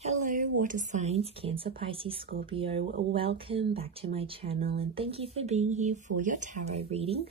Hello water signs, Cancer, Pisces, Scorpio. Welcome back to my channel and thank you for being here for your tarot reading.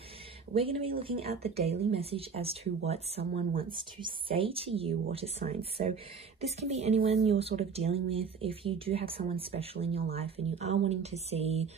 We're going to be looking at the daily message as to what someone wants to say to you, water signs. So this can be anyone you're sort of dealing with. If you do have someone special in your life and you are wanting to see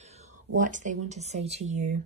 what they want to say to you,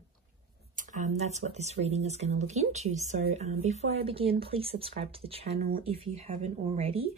that's what this reading is going to look into. So before I begin, please subscribe to the channel if you haven't already.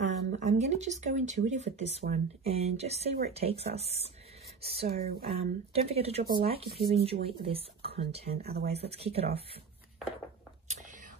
I'm going to just go intuitive with this one and just see where it takes us. So don't forget to drop a like if you enjoy this content. Otherwise, let's kick it off.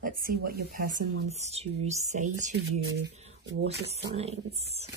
Let's see what your person wants to say to you, water signs.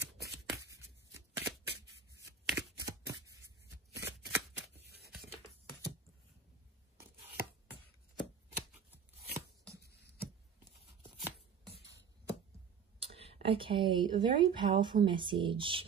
Okay, very powerful message.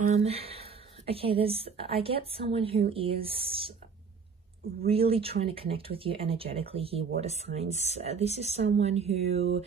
Okay, I get someone who is really trying to connect with you energetically here, water signs. This is someone who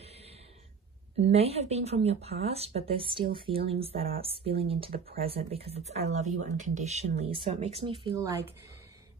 may have been from your past, but there's still feelings that are spilling into the present because it's I love you unconditionally. So it makes me feel like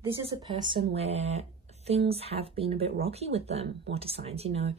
this is a person where things have been a bit rocky with them, water signs, you know.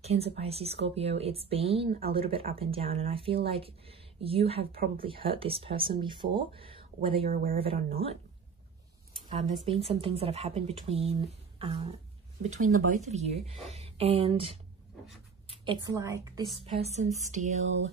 Cancer, Pisces, Scorpio, it's been a little bit up and down, and I feel like you have probably hurt this person before, whether you're aware of it or not. There's been some things that have happened between the both of you, and it's like this person still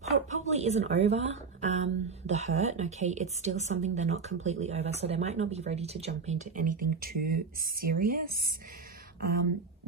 probably isn't over the hurt. Okay, it's still something they're not completely over, so they might not be ready to jump into anything too serious.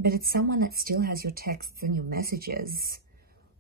But it's someone that still has your texts and your messages,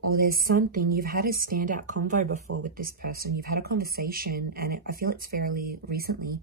or there's something, you've had a standout convo before with this person. You've had a conversation, and I feel it's fairly recently,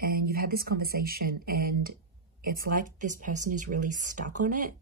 and you've had this conversation and it's like this person is really stuck on it.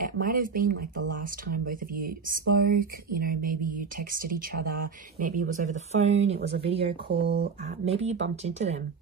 It might have been like the last time both of you spoke, you know, maybe you texted each other, maybe it was over the phone, it was a video call, maybe you bumped into them.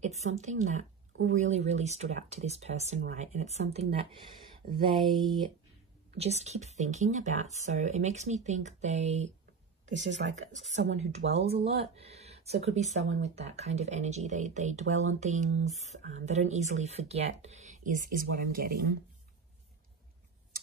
It's something that really stood out to this person, right? And it's something that they just keep thinking about. So it makes me think this is like someone who dwells a lot. So it could be someone with that kind of energy. They dwell on things, they don't easily forget is what I'm getting.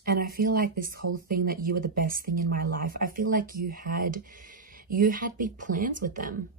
And I feel like this whole thing that you were the best thing in my life, I feel like you had big plans with them,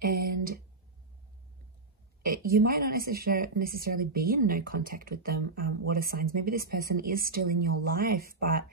and you might not necessarily be in no contact with them, water signs. Maybe this person is still in your life, but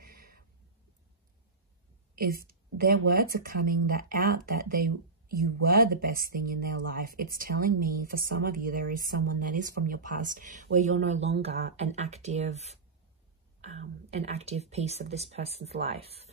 if their words are coming out that you were the best thing in their life, it's telling me for some of you there is someone that is from your past where you're no longer an active piece of this person's life.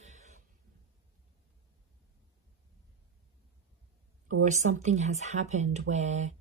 Or something has happened where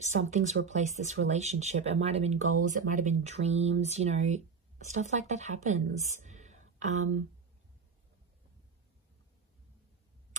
something's replaced this relationship. It might have been goals, it might have been dreams, you know, stuff like that happens.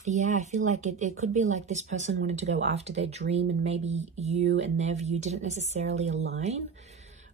Yeah, I feel like it could be like this person wanted to go after their dream, and maybe you and their view didn't necessarily align,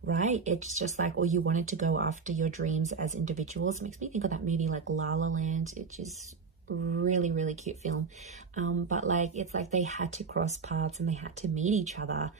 right? It's just like, or you wanted to go after your dreams as individuals. It makes me think of that movie like La La Land. It's just really cute film, but like it's like they had to cross paths and they had to meet each other.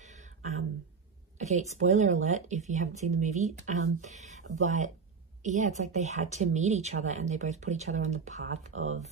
Okay, spoiler alert if you haven't seen the movie, but yeah, it's like they had to meet each other and they both put each other on the path of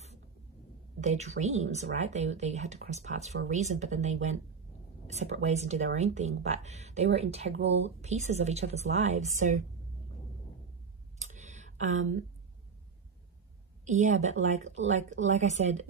their dreams, right? They had to cross paths for a reason, but then they went separate ways and did their own thing, but they were integral pieces of each other's lives. So yeah, but like I said,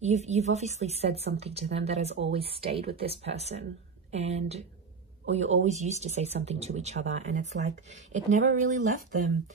you've obviously said something to them that has always stayed with this person, or you always used to say something to each other, and it's like it never really left them.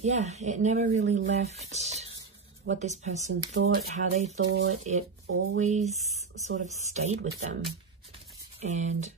Yeah, it never really left what this person thought, how they thought. It always sort of stayed with them, and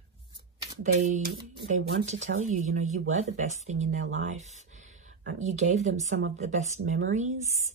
they want to tell you, you know, you were the best thing in their life. You gave them some of the best memories.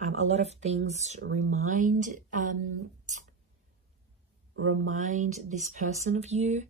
A lot of things remind this person of you.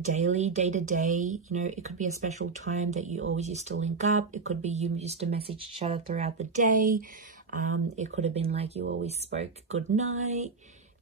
daily, day to day. You know, it could be a special time that you always used to link up. It could be you used to message each other throughout the day. It could have been like you always spoke good night.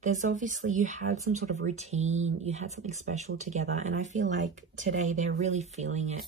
There's obviously, you had some sort of routine, you had something special together, and I feel like today they're really feeling it.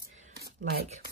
Like,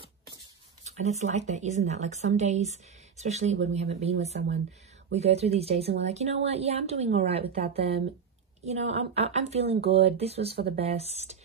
and it's like that, isn't that? Like some days, especially when we haven't been with someone, we go through these days and we're like, you know what, yeah, I'm doing all right without them. You know, I'm feeling good. This was for the best.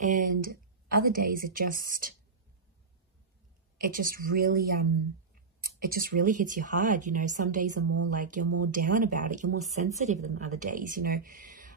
And other days it just really hits you hard. You know, some days are more like you're more down about it. You're more sensitive than other days, you know.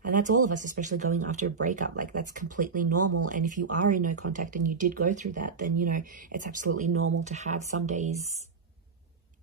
And that's all of us, especially going after a breakup. Like, that's completely normal. And if you are in no contact and you did go through that, then, you know, it's absolutely normal to have some days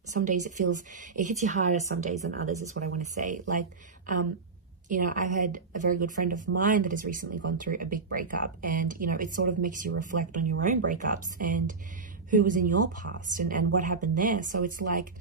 it hits you harder some days than others, is what I want to say. Like, you know, I've had a very good friend of mine that has recently gone through a big breakup, and, you know, it sort of makes you reflect on your own breakups and who was in your past and what happened there. So it's like,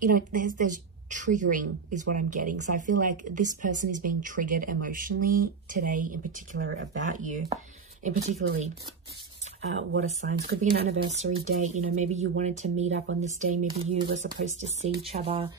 you know, there's triggering is what I'm getting. So I feel like this person is being triggered emotionally today, in particular about you, in particularly water signs. Could be an anniversary date. You know, maybe you wanted to meet up on this day. Maybe you were supposed to see each other.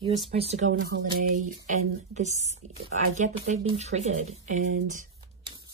You were supposed to go on a holiday, and this, I get that they've been triggered and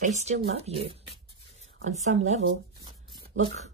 they still love you on some level. Look,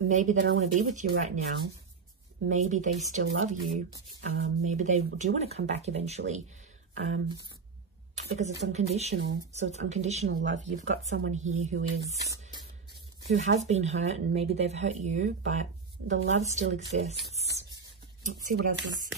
maybe they don't want to be with you right now. Maybe they still love you. Maybe they do want to come back eventually, because it's unconditional. So it's unconditional love. You've got someone here who has been hurt, and maybe they've hurt you, but the love still exists. Let's see what else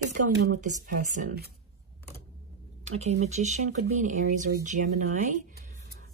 is going on with this person. Okay, Magician could be an Aries or a Gemini.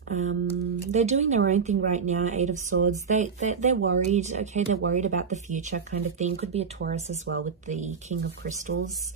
They're doing their own thing right now. 8 of Swords. They're worried. Okay, they're worried about the future kind of thing. Could be a Taurus as well with the King of Crystals.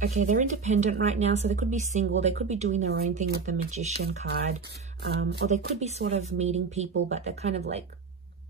Okay, they're independent right now, so they could be single. They could be doing their own thing with the Magician card. Or they could be sort of meeting people, but they're kind of like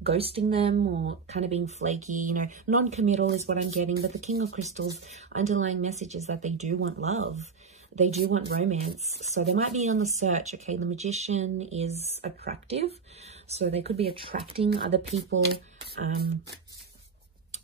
ghosting them or kind of being flaky, you know. Non-committal is what I'm getting. But the King of Crystals, underlying message is that they do want love. They do want romance. So they might be on the search. Okay, the Magician is attractive. So they could be attracting other people.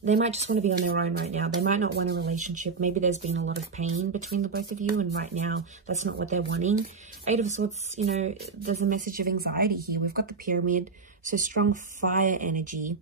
They might just want to be on their own right now. They might not want a relationship. Maybe there's been a lot of pain between the both of you, and right now that's not what they're wanting. 8 of Swords, you know, there's a message of anxiety here. We've got the Pyramid, so strong fire energy.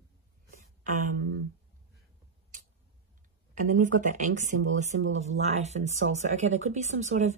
And then we've got the Ankh symbol, a symbol of life and soul. So, okay, there could be some sort of,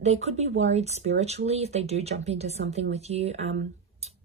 they could be worried spiritually if they do jump into something with you.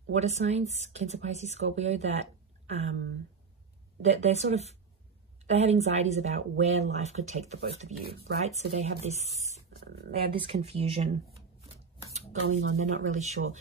Water signs, Cancer, Pisces, Scorpio, that they have anxieties about where life could take the both of you, right? So they have this confusion going on. They're not really sure.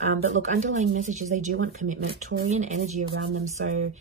But look, underlying messages, they do want commitment, Taurian energy around them. So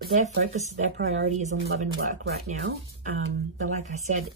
their focus, their priority is on love and work right now. But like I said,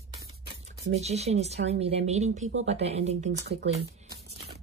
the Magician is telling me they're meeting people, but they're ending things quickly.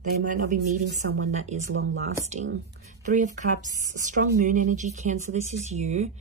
They might not be meeting someone that is long lasting. 3 of Cups, strong moon energy, Cancer. This is you.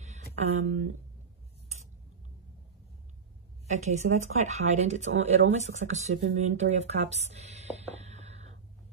Okay, so that's quite heightened. It almost looks like a super moon. 3 of Cups.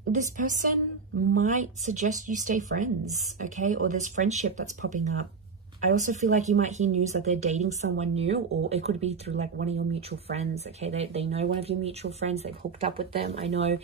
This person might suggest you stay friends, okay? Or there's friendship that's popping up. I also feel like you might hear news that they're dating someone new, or it could be through like one of your mutual friends, okay? They know one of your mutual friends, they've hooked up with them. I know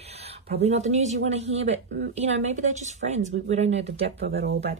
probably not the news you want to hear, but you know, maybe they're just friends. We don't know the depth of it all, but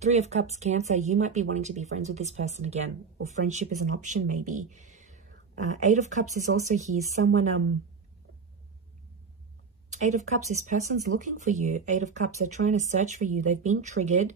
3 of Cups, Cancer, you might be wanting to be friends with this person again, or friendship is an option maybe. 8 of Cups is also here. Someone, 8 of Cups, this person's looking for you. 8 of Cups, they're trying to search for you. They've been triggered.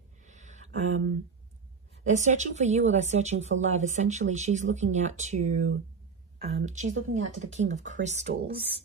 They're searching for you, or they're searching for love. Essentially, she's looking out to the King of Crystals.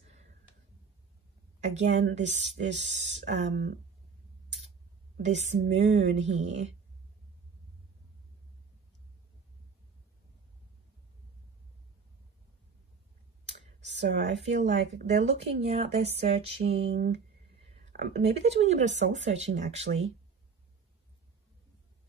Again, this moon here. So I feel like they're looking out, they're searching. Maybe they're doing a bit of soul searching, actually.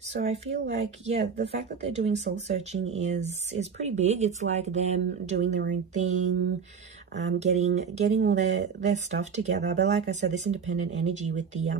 So I feel like, yeah, the fact that they're doing soul searching is pretty big. It's like them doing their own thing, getting all their stuff together. But like I said, this independent energy with the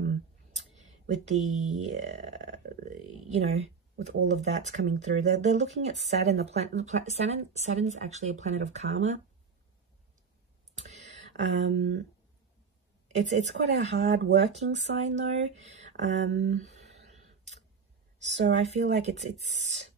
you know, with all of that's coming through, they're looking at Saturn. Saturn's actually a planet of karma. It's quite a hard working sign though. So I feel like it's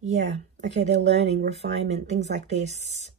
yeah, okay, they're learning, refinement, things like this.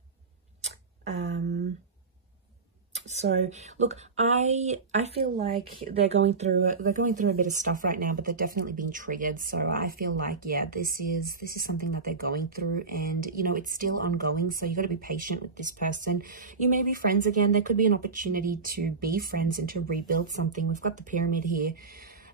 So look, I feel like they're going through a bit of stuff right now, but they're definitely being triggered. So I feel like, yeah, this is something that they're going through, and you know, it's still ongoing. So you got to be patient with this person. You may be friends again. There could be an opportunity to be friends and to rebuild something. We've got the pyramid here.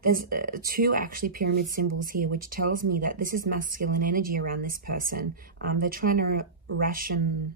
There's two actually pyramid symbols here, which tells me that this is masculine energy around this person. They're trying to rationalize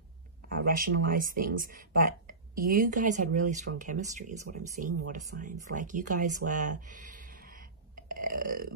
things, but you guys had really strong chemistry is what I'm seeing, water signs. Like you guys were,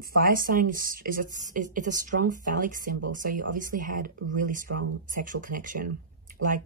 fire sign it's a strong phallic symbol. So you obviously had really strong sexual connection. Like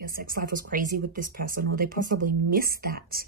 your sex life was crazy with this person, or they possibly missed that.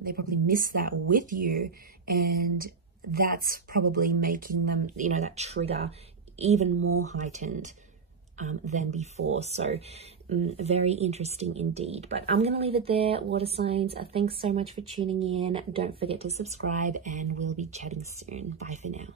They probably missed that with you, and that's probably making them, you know, that trigger even more heightened than before. So very interesting indeed. But I'm going to leave it there, water signs. Thanks so much for tuning in. Don't forget to subscribe, and we'll be chatting soon. Bye for now.